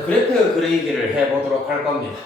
자, 그래프 그리기를 해보도록 할 겁니다.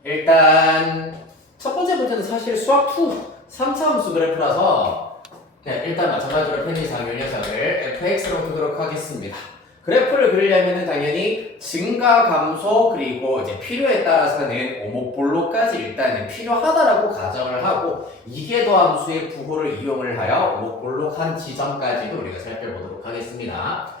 일단 첫 번째 문제는 사실 수학 2 3차 함수 그래프라서 일단 마찬가지로 편의상 요 녀석을 fx로 두도록 하겠습니다. 그래프를 그리려면 당연히 증가, 감소, 그리고 이제 필요에 따라서는 오목볼록까지 일단은 필요하다라고 가정을 하고 이계도함수의 부호를 이용을 하여 오목볼록한 지점까지도 우리가 살펴보도록 하겠습니다.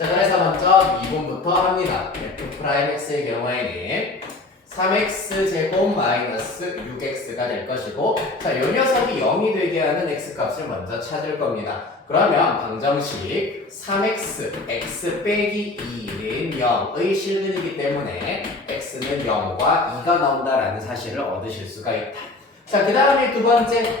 자, 그래서 먼저 미분부터 합니다. f'x의 경우에는 3x제곱 마이너스 6x가 될 것이고, 자, 이 녀석이 0이 되게 하는 x값을 먼저 찾을 겁니다. 그러면 방정식 3x, x 빼기 2는 0의 실근이기 때문에 x는 0과 2가 나온다라는 사실을 얻으실 수가 있다. 자, 그 다음에 두 번째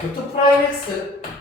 f2'x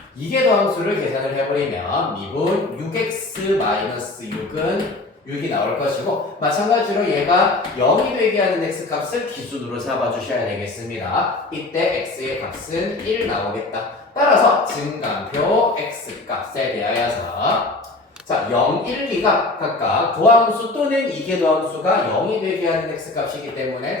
이계도함수를 계산을 해버리면 미분 6x-6은 6이 나올 것이고, 마찬가지로 얘가 0이 되게 하는 x값을 기준으로 잡아주셔야 되겠습니다. 이때 x의 값은 1 나오겠다. 따라서 증가표 x값에 대하여서 자, 0, 1, 2가 각각 도함수 또는 이계도함수가 0이 되게 하는 x값이기 때문에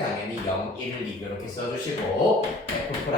당연히 0, 1, 2 이렇게 써주시고 f'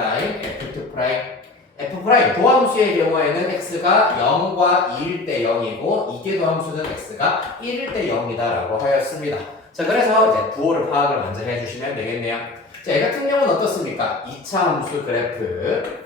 도함수의 경우에는 x가 0과 2일 때 0이고 이계도함수는 x가 1일 때 0이다 라고 하였습니다. 자, 그래서 이제 부호를 파악을 먼저 해주시면 되겠네요. 자, 이 같은 경우는 어떻습니까? 2차 함수 그래프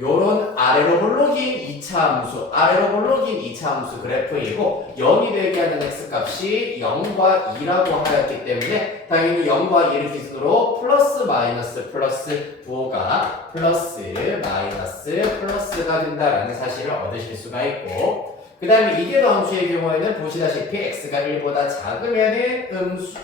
요런 아래로 볼록인 2차 함수, 아래로 볼록인 2차 함수 그래프이고 0이 되게 하는 x값이 0과 2라고 하였기 때문에 당연히 0과 2를 기준으로 플러스 마이너스 플러스 부호가 플러스 마이너스 플러스가 된다라는 사실을 얻으실 수가 있고, 그 다음에 이계도 함수의 경우에는 보시다시피 x가 1보다 작으면은 음수,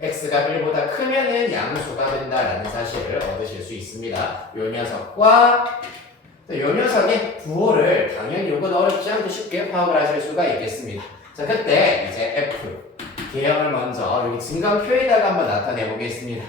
x가 1보다 크면은 양수가 된다라는 사실을 얻으실 수 있습니다. 요 녀석과 요 녀석의 부호를 당연히 요건 어렵지 않게 쉽게 파악을 하실 수가 있겠습니다. 자, 그때 이제 f 개형을 먼저 여기 증가표에다가 한번 나타내 보겠습니다.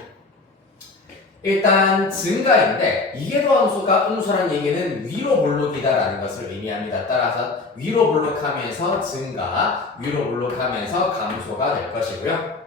일단 증가인데 이계도함수가 음수란 얘기는 위로 볼록이다라는 것을 의미합니다. 따라서 위로 볼록하면서 증가, 위로 볼록하면서 감소가 될 것이고요.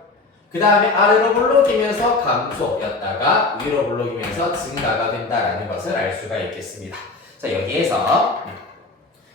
그 다음에 아래로 볼록이면서 감소였다가 위로 볼록이면서 증가가 된다라는 것을 알 수가 있겠습니다. 자, 여기에서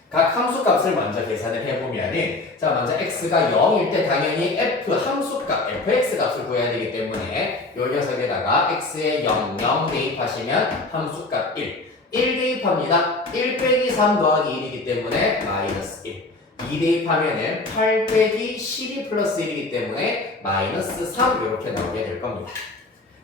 각 함수값을 먼저 계산을 해보면은, 자, 먼저 x가 0일 때 당연히 f 함수값, fx 값을 구해야 되기 때문에 요 녀석에다가 x에 0, 0 대입하시면 함수값 1 대입합니다. 1 빼기 3 더하기 1이기 때문에 마이너스 1. 2 대입하면은 8 빼기 12 플러스 1이기 때문에 마이너스 3 이렇게 나오게 될 겁니다.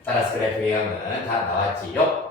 따라서 그래프 유형은 다 나왔지요.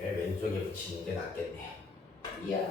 얘를 왼쪽에 붙이는 게 낫겠네. 이야.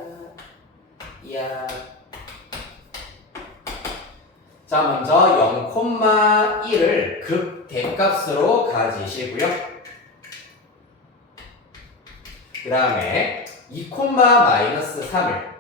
자, 먼저 0,1을 극대값으로 가지시고요. 그 다음에 2, 마이너스 3을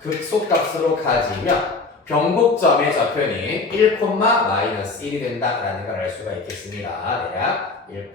극소값으로 가지면 변곡점의 좌표는 1, 마이너스 1이 된다라는 걸 알 수가 있겠습니다. 대략 1,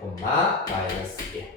마이너스 1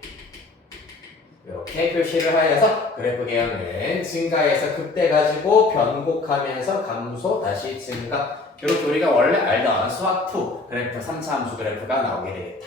이렇게 표시를 하여서 그래프 개형은 증가해서 극대가지고 변곡하면서 감소 다시 증가, 이렇게 우리가 원래 알던 수학 2 그래프 3차 함수 그래프가 나오게 되겠다.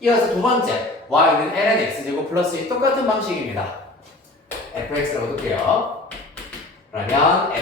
이어서 두 번째 y는 ln x제곱 플러스 2 똑같은 방식입니다. fx라고 둘게요. 그러면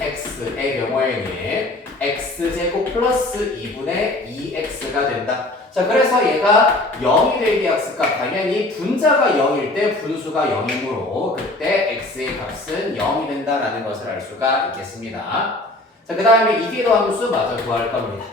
f'x의 경우에는 x제곱 플러스 2분의 2x가 된다. 자, 그래서 얘가 0이 되게 x값, 당연히 분자가 0일 때 분수가 0이므로 그때 x의 값은 0이 된다라는 것을 알 수가 있겠습니다. 자, 그 다음에 이계도함수 마저 구할 겁니다.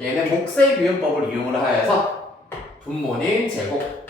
얘는 목세 비율법을 이용을 하여서 분모는 제곱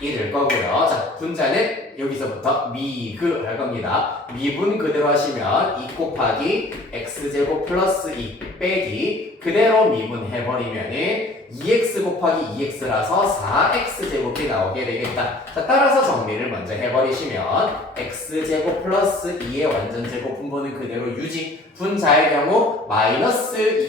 이 될 거고요. 자, 분자는 여기서부터 미그 할 겁니다. 미분 그대로 하시면 2 곱하기 x제곱 플러스 2 빼기 그대로 미분해버리면은 2x 곱하기 2x라서 4x제곱이 나오게 되겠다. 자, 따라서 정리를 먼저 해버리시면 x제곱 플러스 2의 완전제곱 분모는 그대로 유지. 분자의 경우 마이너스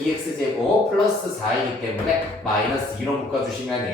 2x제곱 플러스 4이기 때문에 마이너스 2로 묶어주시면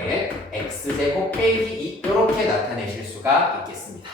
x제곱 빼기 2 이렇게 나타내실 수가 있겠습니다.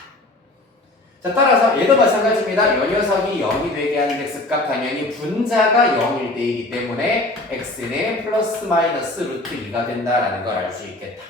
자, 따라서 얘도 마찬가지입니다. 이 녀석이 0이 되게 하는 x값 당연히 분자가 0일 때이기 때문에 x는 플러스 마이너스 루트 2가 된다라는 걸 알 수 있겠다.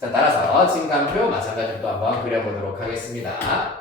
자, 따라서 진감표 마찬가지로 또 한번 그려보도록 하겠습니다.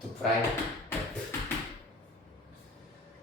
2'.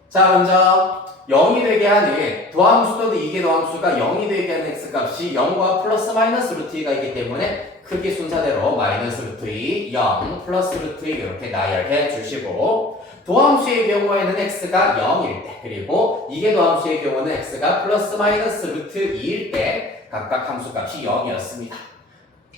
자, 먼저 0이 되게 하는 도함수 또는 이계 도함수가 0이 되게 하는 x값이 0과 플러스 마이너스 루트 2가 있기 때문에 크기 순서대로 마이너스 루트 2, 0, 플러스 루트 2 이렇게 나열해 주시고 도함수의 경우에는 x가 0일 때 그리고 이계 도함수의 경우는 x가 플러스 마이너스 루트 2일 때 각각 함수값이 0이었습니다.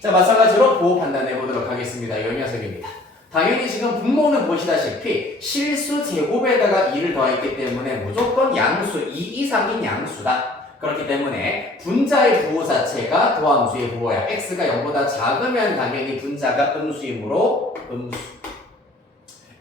자, 마찬가지로 보호 판단해 보도록 하겠습니다. 이 녀석입니다. 당연히 지금 분모는 보시다시피 실수 제곱에다가 2를 더했기 때문에 무조건 양수 2 이상인 양수다. 그렇기 때문에 분자의 부호 자체가 도함수의 부호야. x가 0보다 작으면 당연히 분자가 음수이므로 음수.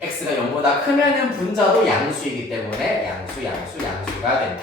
x가 0보다 크면은 분자도 양수이기 때문에 양수가 된다.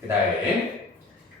그 다음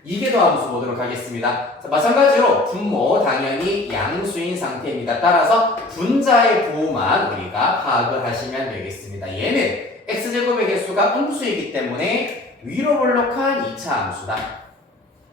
이계 도함수 보도록 하겠습니다. 자, 마찬가지로 분모 당연히 양수인 상태입니다. 따라서 분자의 부호만 우리가 파악을 하시면 되겠습니다. 얘는 x제곱의 개수가 음수이기 때문에 위로 볼록한 2차 함수다.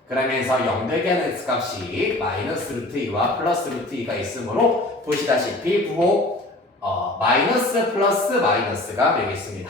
그러면서 0 되게 하는 x값이 마이너스 루트 2와 플러스 루트 2가 있으므로 보시다시피 부호 마이너스 플러스 마이너스가 되겠습니다.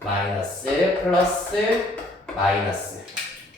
마이너스 플러스 마이너스.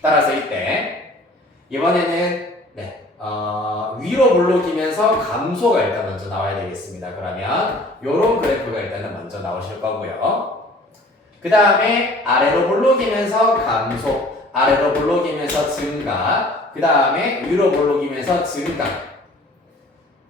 따라서 이때 이번에는 위로 볼록이면서 감소가 일단 먼저 나와야 되겠습니다. 그러면 요런 그래프가 일단은 먼저 나오실 거고요. 그 다음에 아래로 볼록이면서 감소, 아래로 볼록이면서 증가, 그 다음에 위로 볼록이면서 증가.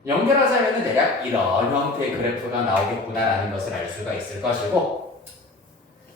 연결하자면 대략 이런 형태의 그래프가 나오겠구나라는 것을 알 수가 있을 것이고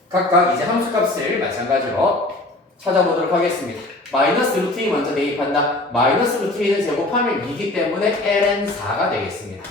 각각 이제 함수값을 마찬가지로 찾아보도록 하겠습니다. 마이너스 루트 2 먼저 대입한다. 마이너스 루트 2를 제곱하면 2이기 때문에 ln4가 되겠습니다.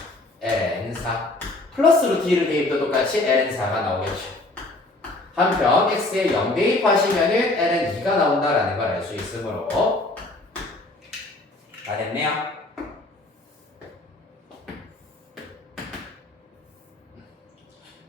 ln4 플러스 루트 2를 대입도 똑같이 ln4가 나오겠죠. 한편 x에 0 대입하시면은 ln2가 나온다라는 걸 알 수 있으므로 다 됐네요.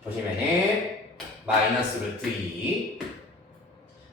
보시면은 마이너스 루트 2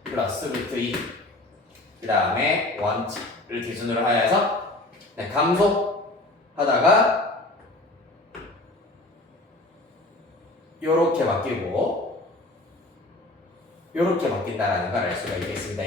플러스 루트 2 그 다음에 원칙을 기준으로 하여서 감소하다가 요렇게 바뀌고 요렇게 바뀐다라는 걸 알 수가 있겠습니다.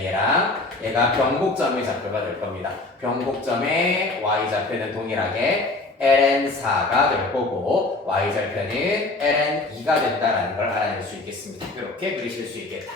얘가 변곡점의 좌표가 될 겁니다. 변곡점의 y좌표는 동일하게 ln4가 될 거고 y좌표는 ln2가 된다라는 걸 알아낼 수 있겠습니다. 이렇게 그리실 수 있겠다.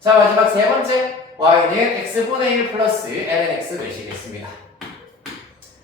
자, 마지막 세 번째 y는 x분의 1 플러스 lnx 되시겠습니다.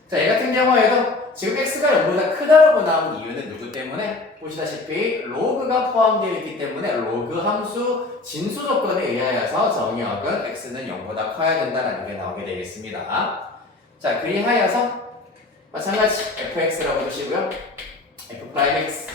자, 얘 같은 경우에도 지금 x가 0보다 크다라고 나온 이유는 누구 때문에? 보시다시피 로그가 포함되어 있기 때문에 로그 함수 진수 조건에 의하여서 정의역은 x는 0보다 커야 된다는 게 나오게 되겠습니다. 자, 그리하여서 마찬가지 fx라고 보시고요. f'x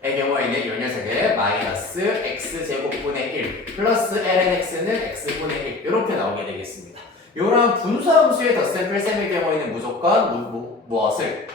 의 경우에는 이 녀석은 마이너스 x제곱분의 1 플러스 lnx는 x분의 1 이렇게 나오게 되겠습니다. 이런 분수함수의 덧셈플셈의 경우에는 무조건 무엇을?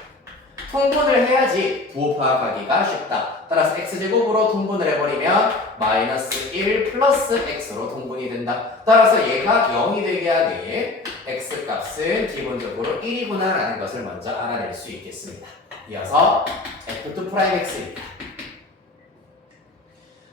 통분을 해야지 부호 파악하기가 쉽다. 따라서 x제곱으로 통분을 해버리면 마이너스 1 플러스 x로 통분이 된다. 따라서 얘가 0이 되게 하는 x값은 기본적으로 1이구나 라는 것을 먼저 알아낼 수 있겠습니다. 이어서 f2'x입니다.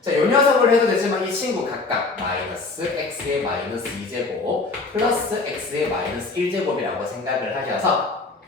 자, 요 녀석을 해도 되지만 이 친구 각각 마이너스 x의 마이너스 2제곱 플러스 x의 마이너스 1제곱이라고 생각을 하셔서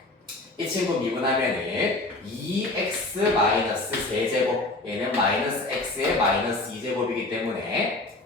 이 친구 미분하면은 2x 마이너스 3제곱 얘는 마이너스 x의 마이너스 2제곱이기 때문에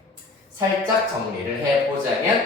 살짝 정리를 해보자면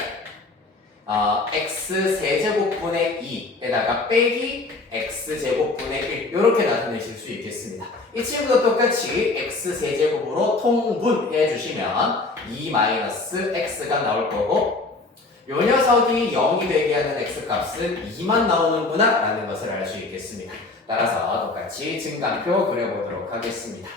x 세제곱분의 2에다가 빼기 x제곱분의 1 이렇게 나타내실 수 있겠습니다. 이 친구도 똑같이 x 세제곱으로 통분해 주시면 2-x가 나올 거고 요 녀석이 0이 되게 하는 x값은 2만 나오는구나 라는 것을 알 수 있겠습니다. 따라서 똑같이 증가표 그려보도록 하겠습니다.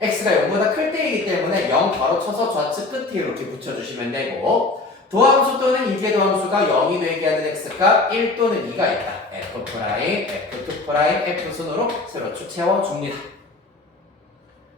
x가 0보다 클 때이기 때문에 0 바로 쳐서 좌측 끝에 이렇게 붙여주시면 되고 도함수 또는 이계도함수가 0이 되게 하는 x가 1 또는 2가 있다. f', f2', f 순으로 새로 쭉 채워줍니다.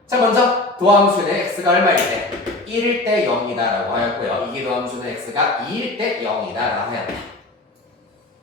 자, 먼저 도함수는 x가 얼마일 때? 1일 때 0이다 라고 하였고요. 이계도함수는 x가 2일 때 0이다 라고 하였다.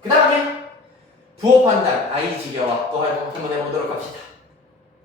그 다음에 부호 판단, i지려와 또 한번 해보도록 합시다.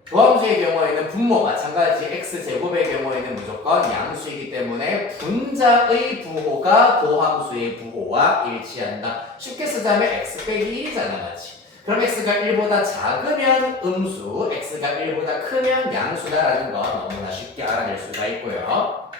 도함수의 경우에는 분모 마찬가지 x제곱의 경우에는 무조건 양수이기 때문에 분자의 부호가 도함수의 부호와 일치한다. 쉽게 쓰자면 x 빼기 1이잖아, 맞지? 그럼 x가 1보다 작으면 음수, x가 1보다 크면 양수다라는 거 너무나 쉽게 알아낼 수가 있고요.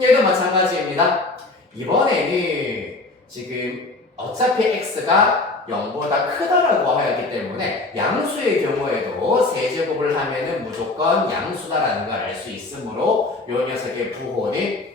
얘도 마찬가지입니다. 이번에는 지금 어차피 x가 0보다 크다라고 하였기 때문에 양수의 경우에도 세제곱을 하면은 무조건 양수다라는 걸 알 수 있으므로 요 녀석의 부호는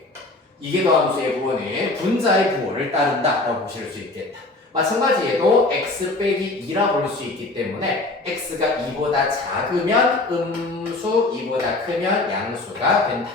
이계도함수의 부호는 분자의 부호를 따른다라고 보실 수 있겠다. 마찬가지에도 x 빼기 2라 볼 수 있기 때문에 x가 2보다 작으면 음수, 2보다 크면 양수가 된다.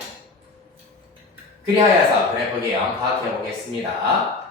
그리하여서 그래프 개형 파악해 보겠습니다.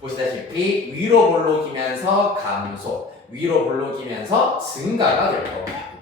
보시다시피 위로 볼록이면서 감소, 위로 볼록이면서 증가가 될 겁니다.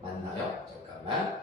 맞나요? 잠깐만.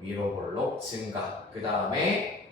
위로 볼록 증가. 그 다음에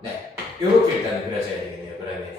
네, 이렇게 일단은 그려져야 되겠네요. 그러면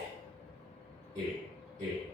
1.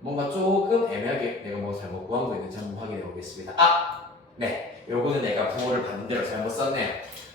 뭔가 조금 애매하게 내가 뭐 잘못 구한 거 있는지 한번 확인해 보겠습니다. 네, 요거는 내가 부호를 반대로 잘못 썼네요.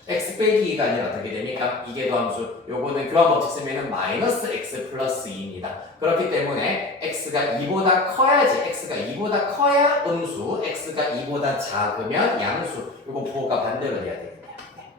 x 빼기 2가 아니라 어떻게 됩니까? 이계도함수. 요거는 교환 법칙 쓰면은 마이너스 x 플러스 2입니다. 그렇기 때문에 x가 2보다 커야지, x가 2보다 커야 음수, x가 2보다 작으면 양수. 요거 부호가 반대로 돼야 되겠네요. 네.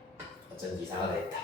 어쩐지 이상하다 했다.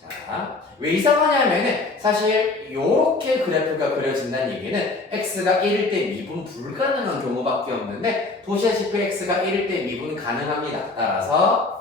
자, 왜 이상하냐면은 사실 요렇게 그래프가 그려진다는 얘기는 x가 1일 때 미분 불가능한 경우밖에 없는데 보시다시피 x가 1일 때 미분 가능합니다. 따라서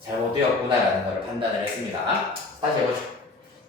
잘못되었구나라는 것을 판단을 했습니다. 다시 해보죠.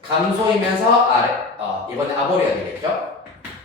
감소이면서 이번에 아보리가 되겠죠?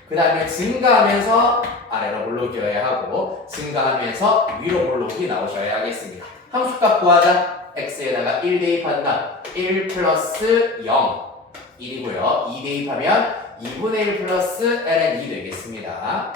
그 다음에 증가하면서 아래로 볼록이어야 하고 증가하면서 위로 볼록이 나오셔야 하겠습니다. 함수값 구하자. x에다가 1 대입한다. 1 플러스 0 1이고요. 2 대입하면 2분의 1 플러스 ln 2 되겠습니다.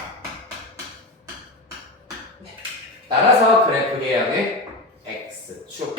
네. 따라서 그래프 개형은 x축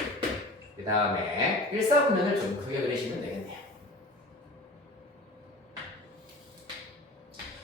그 다음에 일사분면을 좀 크게 그리시면 되겠네요.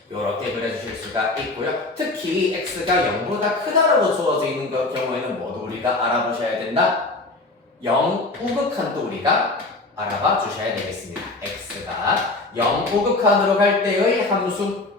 이렇게 그려주실 수가 있고요. 특히 x가 0보다 크다라고 주어져 있는 경우에는 모두 우리가 알아보셔야 된다. 0 우극한도 우리가 알아봐 주셔야 되겠습니다. x가 0 우극한으로 갈 때의 함수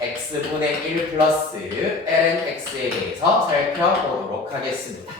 x분의 1 플러스 ln x에 대해서 살펴보도록 하겠습니다.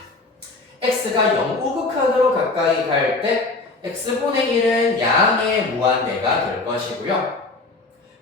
x가 0 우극한으로 가까이 갈 때 x분의 1은 양의 무한대가 될 것이고요.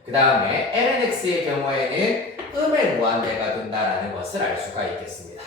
그 다음에 lnx의 경우에는 음의 무한대가 된다라는 것을 알 수가 있겠습니다.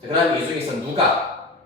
그럼 이 중에서 누가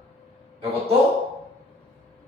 이것도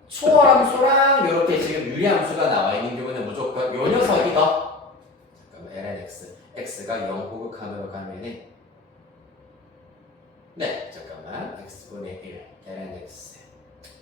초월함수랑 이렇게 지금 유리함수가 나와 있는 경우는 무조건 요 녀석이 더 잠깐만 lnx x가 0 우극한으로 가면은 네 잠깐만 x분의 1 lnx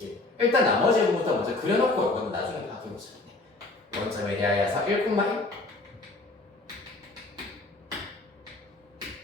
1 일단 나머지 부분부터 먼저 그려놓고 이거는 나중에 바뀌어보자. 원점에 대하여서 1,1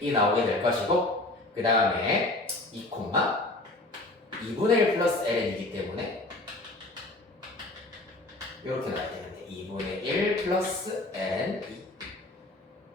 이 나오게 될 것이고 그 다음에 2, 2분의 1 플러스 ln이기 때문에 이렇게 나와야 되는데 2분의 1 플러스 ln 2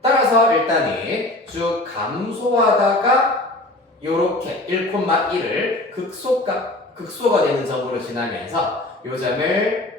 따라서 일단은 쭉 감소하다가 이렇게 1,1을 극소가 되는 점으로 지나면서 이 점을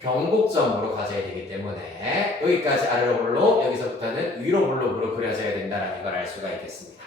변곡점으로 가져야 되기 때문에 여기까지 아래로 볼록 여기서부터는 위로 볼록으로 그려져야 된다는 걸 알 수가 있겠습니다.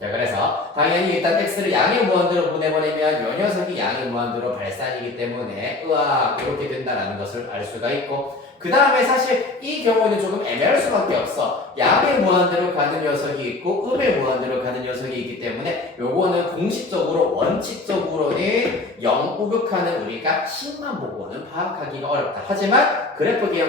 자 그래서 당연히 일단 x를 양의 무한대로 보내버리면 이 녀석이 양의 무한대로 발산이기 때문에 으악 이렇게 된다는 것을 알 수가 있고 그 다음에 사실 이 경우에는 조금 애매할 수밖에 없어. 양의 무한대로 가는 녀석이 있고 음의 무한대로 가는 녀석이 있기 때문에 요거는 공식적으로 원칙적으로는 0 우극하는 우리가 식만 보고는 파악하기가 어렵다. 하지만 그래프 기형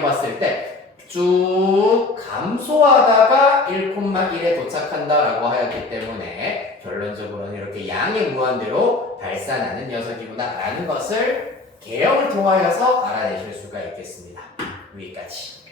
봤을 때 쭉 감소하다가 1,1에 도착한다라고 하였기 때문에 결론적으로는 이렇게 양의 무한대로 발산하는 녀석이구나 라는 것을 개형을 통하여서 알아내실 수가 있겠습니다. 여기까지.